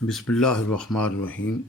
بسم اللہ الرحمن الرحیم۔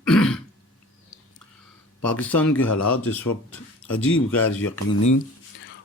پاکستان کے حالات اس وقت عجیب، غیر یقینی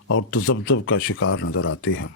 اور تذبذب کا شکار نظر آتے ہیں۔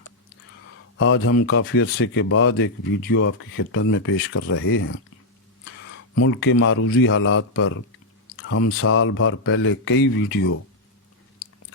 آج ہم کافی عرصے کے بعد ایک ویڈیو آپ کی خدمت میں پیش کر رہے ہیں۔ ملک کے معروضی حالات پر ہم سال بھر پہلے کئی ویڈیو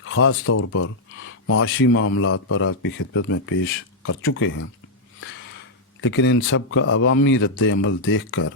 خاص طور پر معاشی معاملات پر آپ کی خدمت میں پیش کر چکے ہیں، لیکن ان سب کا عوامی رد عمل دیکھ کر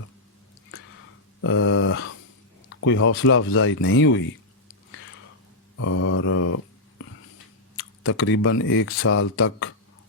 کوئی حوصلہ افزائی نہیں ہوئی اور تقریباً 1 سال تک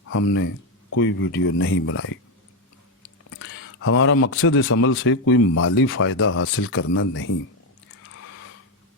ہم نے کوئی ویڈیو نہیں بنائی۔ ہمارا مقصد اس عمل سے کوئی مالی فائدہ حاصل کرنا نہیں،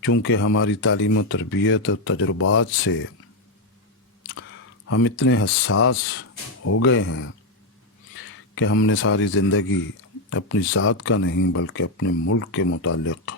چونکہ ہماری تعلیم و تربیت اور تجربات سے ہم اتنے حساس ہو گئے ہیں کہ ہم نے ساری زندگی اپنی ذات کا نہیں بلکہ اپنے ملک کے متعلق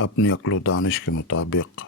اپنی عقل و دانش کے مطابق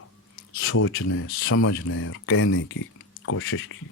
سوچنے، سمجھنے اور کہنے کی کوشش کی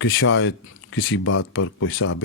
کہ شاید کسی بات پر کوئی صاحب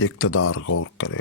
اقتدار غور کرے۔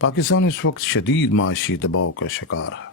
پاکستان اس وقت شدید معاشی دباؤ کا شکار ہے۔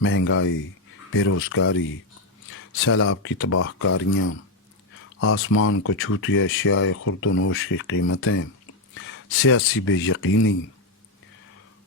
مہنگائی، بے روزگاری، سیلاب کی تباہ کاریاں، آسمان کو چھوتی اشیاء خورد و نوش کی قیمتیں، سیاسی بے یقینی،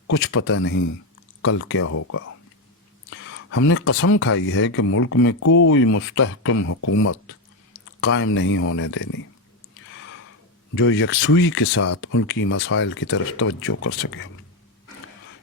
کچھ پتہ نہیں کل کیا ہوگا۔ ہم نے قسم کھائی ہے کہ ملک میں کوئی مستحکم حکومت قائم نہیں ہونے دینی جو یکسوئی کے ساتھ ملکی مسائل کی طرف توجہ کر سکے۔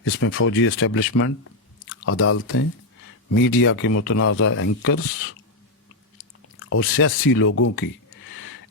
اس میں فوجی اسٹیبلشمنٹ، عدالتیں، میڈیا کے متنازع اینکرز اور سیاسی لوگوں کی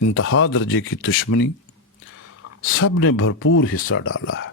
انتہا درجے کی دشمنی سب نے بھرپور حصہ ڈالا ہے،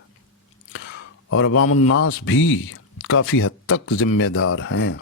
اور عوام الناس بھی کافی حد تک ذمہ دار ہیں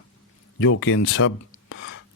جو کہ ان سب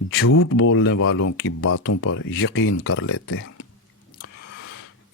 جھوٹ بولنے والوں کی باتوں پر یقین کر لیتے ہیں۔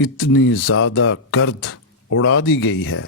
اتنی زیادہ گرد اڑا دی گئی ہے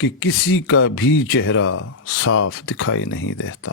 کہ کسی کا بھی چہرہ صاف دکھائی نہیں دیتا۔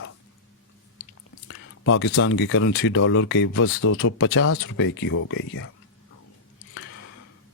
پاکستان کی کرنسی ڈالر کے عوض 250 روپے کی ہو گئی ہے۔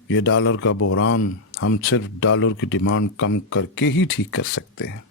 یہ ڈالر کا بحران ہم صرف ڈالر کی ڈیمانڈ کم کر کے ہی ٹھیک کر سکتے ہیں۔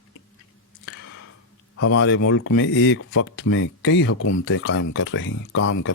ہمارے ملک میں ایک وقت میں کئی حکومتیں کام کر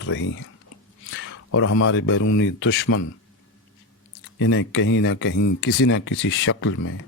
رہی ہیں، اور ہمارے بیرونی دشمن انہیں کہیں نہ کہیں کسی نہ کسی شکل میں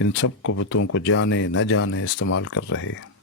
ان سب قوتوں کو جانے نہ جانے استعمال کر رہے ہیں۔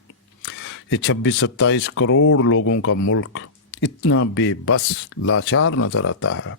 یہ 26-27 کروڑ لوگوں کا ملک اتنا بے بس لاچار نظر آتا ہے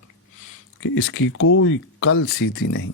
کہ اس کی کوئی کل سیدھی نہیں۔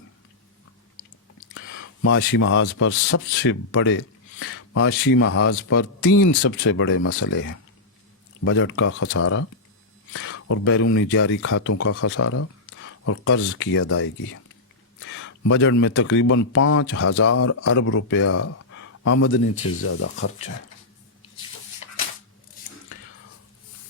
معاشی محاذ پر 3 سب سے بڑے مسئلے ہیں: بجٹ کا خسارہ اور بیرونی جاری کھاتوں کا خسارہ اور قرض کی ادائیگی۔ بجٹ میں تقریباً 5000 ارب روپیہ آمدنی سے زیادہ خرچ ہے،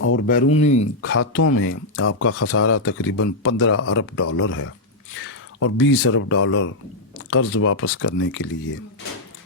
اور بیرونی کھاتوں میں آپ کا خسارہ تقریباً 15 ارب ڈالر ہے، اور 20 ارب ڈالر قرض واپس کرنے کے لیے،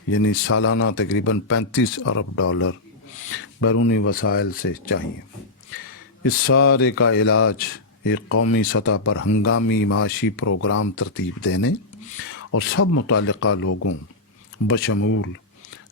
یعنی سالانہ تقریباً 35 ارب ڈالر بیرونی وسائل سے چاہیے۔ اس سارے کا علاج ایک قومی سطح پر ہنگامی معاشی پروگرام ترتیب دینے اور سب متعلقہ لوگوں بشمول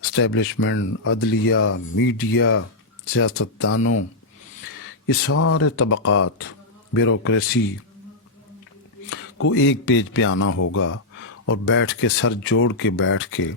اسٹیبلشمنٹ، عدلیہ، میڈیا، سیاستدانوں، یہ سارے طبقات، بیوروکریسی کو ایک پیج پہ آنا ہوگا اور بیٹھ کے سر جوڑ کے بیٹھ کے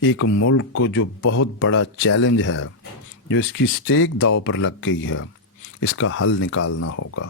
ایک ملک کو جو بہت بڑا چیلنج ہے، جو اس کی سٹیک داؤ پر لگ گئی ہے، اس کا حل نکالنا ہوگا۔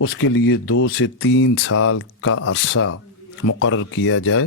اس کے لیے 2 سے 3 سال کا عرصہ مقرر کیا جائے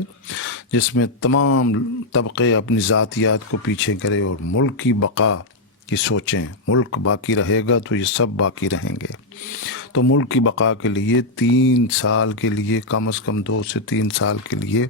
جس میں تمام طبقے اپنی ذاتیات کو پیچھے کرے اور ملک کی بقا کی سوچیں۔ ملک باقی رہے گا تو یہ سب باقی رہیں گے، تو ملک کی بقا کے لیے 3 سال کے لیے، کم از کم 2 سے 3 سال کے لیے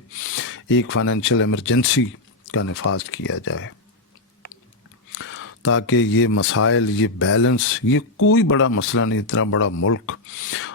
ایک فائنینشیل ایمرجنسی کا نفاذ کیا جائے، تاکہ یہ مسائل، یہ بیلنس، یہ کوئی بڑا مسئلہ نہیں، اتنا بڑا ملک،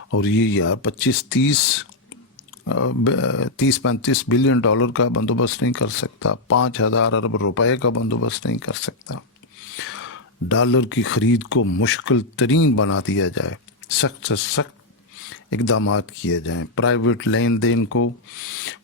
اور یہ یار 30-35 بلین ڈالر کا بندوبست نہیں کر سکتا، 5000 ارب روپے کا بندوبست نہیں کر سکتا۔ ڈالر کی خرید کو مشکل ترین بنا دیا جائے، سخت سے سخت اقدامات کیے جائیں، پرائیویٹ لین دین کو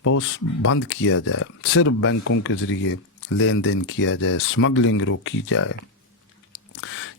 بہت بند کیا جائے، صرف بینکوں کے ذریعے لین دین کیا جائے، اسمگلنگ روکی جائے۔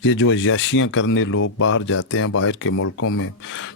یہ جو عیاشیاں کرنے لوگ باہر جاتے ہیں، باہر کے ملکوں میں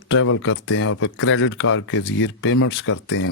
ٹریول کرتے ہیں اور پھر کریڈٹ کارڈ کے ذریعے پیمنٹس کرتے ہیں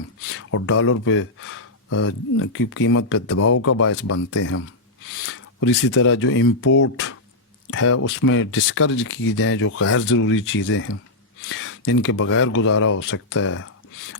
اور ڈالر پہ کی قیمت پہ دباؤ کا باعث بنتے ہیں، اور اسی طرح جو امپورٹ ہے اس میں ڈسکرج کی جائیں جو غیر ضروری چیزیں ہیں جن کے بغیر گزارا ہو سکتا ہے۔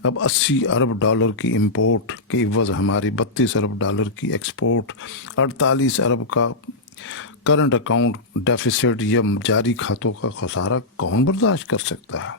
اب 80 ارب ڈالر کی امپورٹ کے عوض ہماری 32 ارب ڈالر کی ایکسپورٹ، 48 ارب کا کرنٹ اکاؤنٹ ڈیفیسٹ یا جاری کھاتوں کا خسارہ کون برداشت کر سکتا ہے؟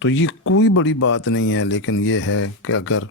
تو یہ کوئی بڑی بات نہیں ہے، لیکن یہ ہے کہ اگر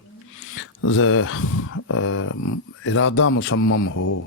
ارادہ مصمم ہو،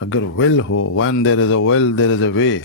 اگر ول ہو، when there is a will there is a way،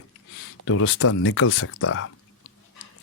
تو رستہ نکل سکتا ہے۔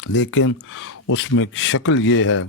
لیکن اس میں شکل یہ ہے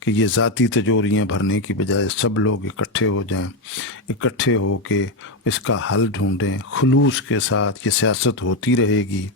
کہ یہ ذاتی تجوریاں بھرنے کی بجائے سب لوگ اکٹھے ہو جائیں، اکٹھے ہو کے اس کا حل ڈھونڈیں خلوص کے ساتھ۔ یہ سیاست ہوتی رہے گی،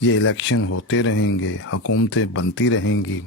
یہ الیکشن ہوتے رہیں گے، حکومتیں بنتی رہیں گی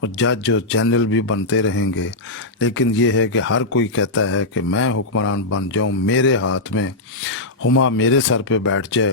اور جج اور جنرل بھی بنتے رہیں گے، لیکن یہ ہے کہ ہر کوئی کہتا ہے کہ میں حکمران بن جاؤں، میرے ہاتھ میں ہما میرے سر پہ بیٹھ جائے،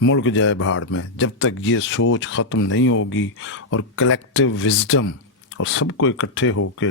ملک جائے بھاڑ میں۔ جب تک یہ سوچ ختم نہیں ہوگی اور کلیکٹیو وزڈم اور سب کو اکٹھے ہو کے،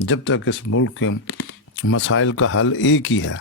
جب تک اس ملک کے مسائل کا حل ایک ہی ہے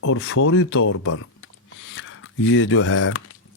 اور فوری طور پر یہ جو ہے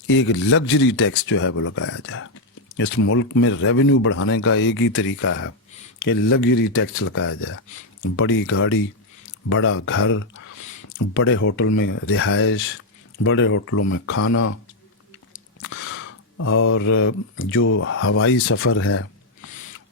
ایک لگژری ٹیکس جو ہے وہ لگایا جائے۔ اس ملک میں ریونیو بڑھانے کا ایک ہی طریقہ ہے کہ لگژری ٹیکس لگایا جائے۔ بڑی گاڑی، بڑا گھر، بڑے ہوٹل میں رہائش، بڑے ہوٹلوں میں کھانا، اور جو ہوائی سفر ہے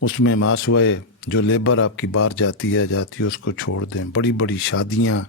اس میں ماسوائے جو لیبر آپ کی باہر جاتی ہے اس کو چھوڑ دیں۔ بڑی بڑی شادیاں،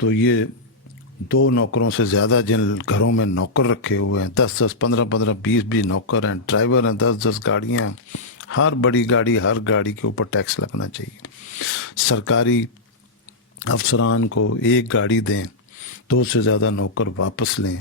تو یہ 2 نوکروں سے زیادہ جن گھروں میں نوکر رکھے ہوئے ہیں، 10 15 20 نوکر ہیں، ڈرائیور ہیں، 10 گاڑیاں، ہر بڑی گاڑی، ہر گاڑی کے اوپر ٹیکس لگنا چاہیے۔ سرکاری افسران کو ایک گاڑی دیں، 2 سے زیادہ نوکر واپس لیں،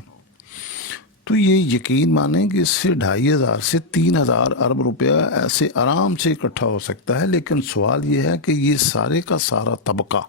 تو یہ یقین مانیں کہ اس سے 2500 سے 3000 ارب روپیہ ایسے آرام سے اکٹھا ہو سکتا ہے۔ لیکن سوال یہ ہے کہ یہ سارے کا سارا طبقہ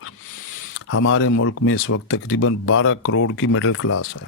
ہمارے ملک میں اس وقت تقریباً 12 کروڑ کی مڈل کلاس ہے۔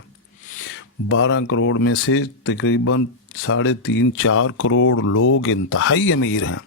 12 کروڑ میں سے تقریباً 3.5 4 کروڑ لوگ انتہائی امیر ہیں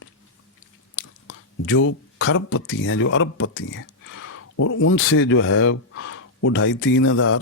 جو کھرب پتی ہیں، جو ارب پتی ہیں، اور ان سے جو ہے وہ 2500-3000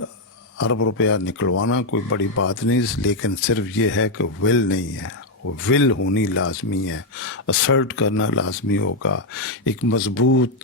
ارب روپیہ نکلوانا کوئی بڑی بات نہیں، لیکن صرف یہ ہے کہ ول نہیں ہے، وہ ول ہونی لازمی ہے، اسرٹ کرنا لازمی ہوگا۔ ایک مضبوط،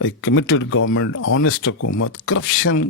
ایک کمیٹڈ گورنمنٹ، آنیسٹ حکومت۔ کرپشن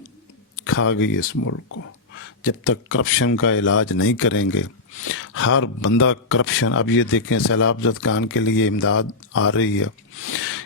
کھا گئی اس ملک کو، جب تک کرپشن کا علاج نہیں کریں گے، ہر بندہ کرپشن۔ اب یہ دیکھیں سیلاب زدگان کے لیے امداد آ رہی ہے،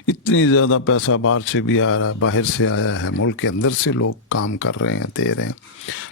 اتنی زیادہ پیسہ باہر سے بھی آ رہا ہے، باہر سے آیا ہے، ملک کے اندر سے لوگ کام کر رہے ہیں، دے رہے ہیں،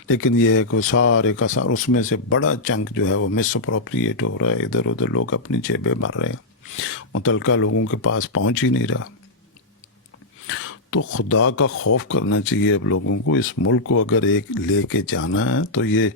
لیکن یہ ہے کہ سارے کا سارا اس میں سے بڑا چنک جو ہے وہ مس اپروپریٹ ہو رہا ہے، ادھر ادھر لوگ اپنی جیبیں بھر رہے ہیں، متعلقہ لوگوں کے پاس پہنچ ہی نہیں رہا۔ تو خدا کا خوف کرنا چاہیے اب لوگوں کو۔ اس ملک کو اگر ایک لے کے جانا ہے تو یہ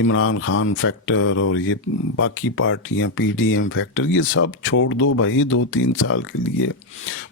عمران خان فیکٹر اور یہ باقی پارٹیاں، پی ڈی ایم فیکٹر، یہ سب چھوڑ دو بھائی 2-3 سال کے لیے۔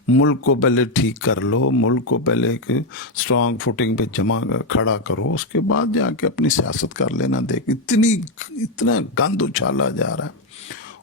ملک کو پہلے ٹھیک کر لو، ملک کو پہلے ایک اسٹرانگ فوٹنگ پہ کھڑا کرو، اس کے بعد جا کے اپنی سیاست کر لینا۔ دیکھ اتنا گند اچھالا جا رہا ہے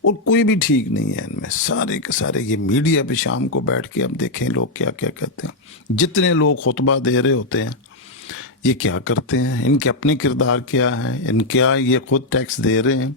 اور کوئی بھی ٹھیک نہیں ہے ان میں، سارے کے سارے۔ یہ میڈیا پہ شام کو بیٹھ کے اب دیکھیں لوگ کیا کیا کہتے ہیں، جتنے لوگ خطبہ دے رہے ہوتے ہیں یہ کیا کرتے ہیں، ان کے اپنے کردار کیا ہیں، ان کیا یہ خود ٹیکس دے رہے ہیں۔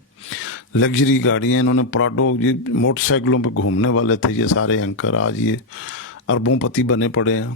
لگژری گاڑیاں انہوں نے پراڈو، یہ موٹر سائیکلوں پہ گھومنے والے تھے یہ سارے اینکر، آج یہ اربوں پتی بنے پڑے ہیں،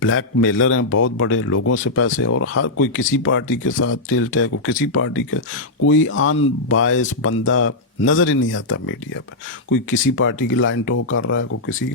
بلیک میلر ہیں بہت بڑے، لوگوں سے پیسے، اور ہر کوئی کسی پارٹی کے ساتھ ٹلٹ ہے، کوئی کسی پارٹی کے، کوئی ان باعث بندہ نظر ہی نہیں آتا میڈیا پہ، کوئی کسی پارٹی کی لائن ٹو کر رہا ہے، کوئی کسی،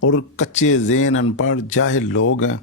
اور کچے ذہن، ان پڑھ جاہل لوگ ہیں،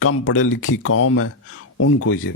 کم پڑھے لکھی قوم ہے، ان کو یہ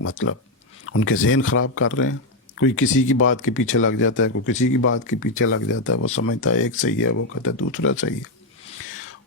مطلب ان کے ذہن خراب کر رہے ہیں۔ کوئی کسی کی بات کے پیچھے لگ جاتا ہے، کوئی کسی کی بات کے پیچھے لگ جاتا ہے، وہ سمجھتا ہے ایک صحیح ہے، وہ کہتا ہے دوسرا صحیح ہے،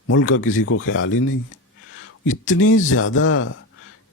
ملک کا کسی کو خیال ہی نہیں ہے۔ اتنی زیادہ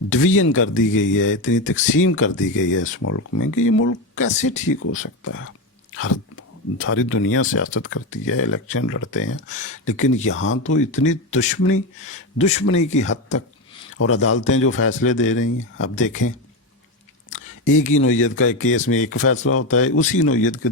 ڈویژن کر دی گئی ہے, اتنی تقسیم کر دی گئی ہے اس ملک میں کہ یہ ملک کیسے ٹھیک ہو سکتا ہے. ساری دنیا سیاست کرتی ہے, الیکشن لڑتے ہیں, لیکن یہاں تو اتنی دشمنی کی حد تک, اور عدالتیں جو فیصلے دے رہی ہیں. اب دیکھیں, ایک ہی نوعیت کا ایک کیس میں ایک فیصلہ ہوتا ہے, اسی نوعیت کے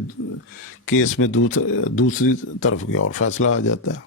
کیس میں دوسری طرف کے اور فیصلہ آ جاتا ہے.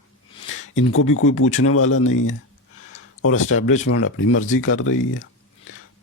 ان کو بھی کوئی پوچھنے والا نہیں ہے, اور اسٹیبلشمنٹ اپنی مرضی کر رہی ہے.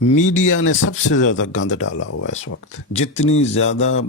میڈیا نے سب سے زیادہ گند ڈالا ہوا ہے اس وقت. جتنی زیادہ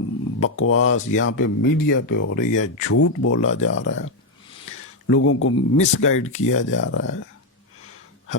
بکواس یہاں پہ میڈیا پہ ہو رہی ہے, جھوٹ بولا جا رہا ہے, لوگوں کو مس گائیڈ کیا جا رہا ہے,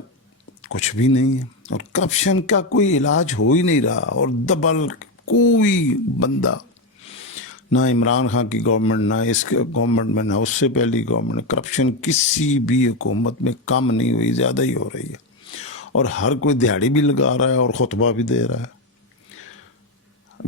کچھ بھی نہیں ہے. اور کرپشن کا کوئی علاج ہو ہی نہیں رہا. اور دبل کوئی بندہ, نہ عمران خان کی گورنمنٹ, نہ اس کے گورنمنٹ میں, نہ اس سے پہلی گورنمنٹ, کرپشن کسی بھی حکومت میں کم نہیں ہوئی, زیادہ ہی ہو رہی ہے. اور ہر کوئی دہاڑی بھی لگا رہا ہے اور خطبہ بھی دے رہا ہے.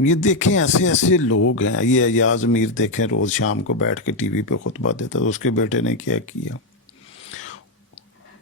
یہ دیکھیں ایسے لوگ ہیں. یہ ایاز میر دیکھیں, روز شام کو بیٹھ کے ٹی وی پہ خطبہ دیتا, تو اس کے بیٹے نے کیا کیا.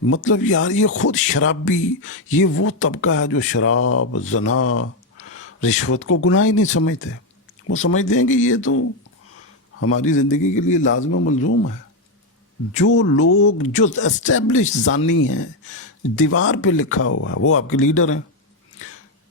مطلب یار یہ خود شرابی, یہ وہ طبقہ ہے جو شراب, زنا, رشوت کو گناہ ہی نہیں سمجھتے. وہ سمجھتے ہیں کہ یہ تو ہماری زندگی کے لیے لازم و ملزوم ہے. جو لوگ جو اسٹیبلش زانی ہیں, دیوار پہ لکھا ہوا ہے, وہ آپ کے لیڈر ہیں.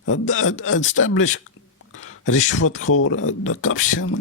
اسٹیبلش رشوت خور, کرپشن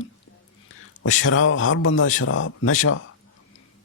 اور شراب, ہر بندہ شراب, نشہ.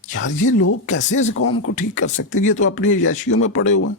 یار یہ لوگ کیسے اس قوم کو ٹھیک کر سکتے ہیں؟ یہ تو اپنی عیاشیوں میں پڑے ہوئے ہیں,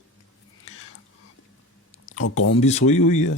اور قوم بھی سوئی ہوئی ہے.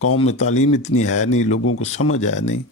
قوم میں تعلیم اتنی ہے نہیں, لوگوں کو سمجھ ہے نہیں.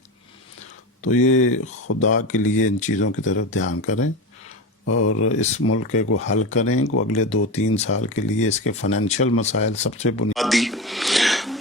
تو یہ خدا کے لیے ان چیزوں کی طرف دھیان کریں, اور اس ملک کو حل کریں کو اگلے 2-3 سال کے لیے. اس کے فائنینشیل مسائل سب سے بنیادی,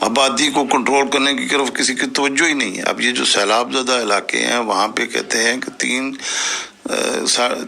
آبادی کو کنٹرول کرنے کی طرف کسی کی توجہ ہی نہیں ہے. اب یہ جو سیلاب زدہ علاقے ہیں, وہاں پہ کہتے ہیں کہ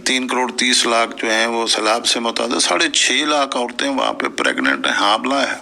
3 کروڑ 30 لاکھ جو ہیں وہ سیلاب سے متاثر, 6.5 لاکھ عورتیں وہاں پہ پریگننٹ ہیں, حاملہ ہے,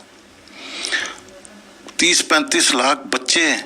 30-35 لاکھ بچے ہیں.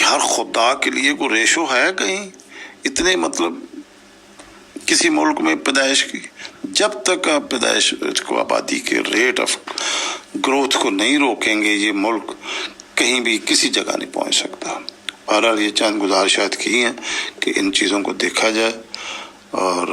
یار خدا کے لیے کوئی ریشو ہے کہیں اتنے, مطلب کسی ملک میں پیدائش کی, جب تک آپ پیدائش کو, آبادی کے ریٹ آف گروتھ کو نہیں روکیں گے, یہ ملک کہیں بھی کسی جگہ نہیں پہنچ سکتا. بہرحال یہ چند گزارشات کی ہیں کہ ان چیزوں کو دیکھا جائے, اور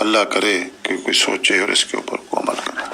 اللہ کرے کہ کوئی سوچے اور اس کے اوپر کو عمل کرے.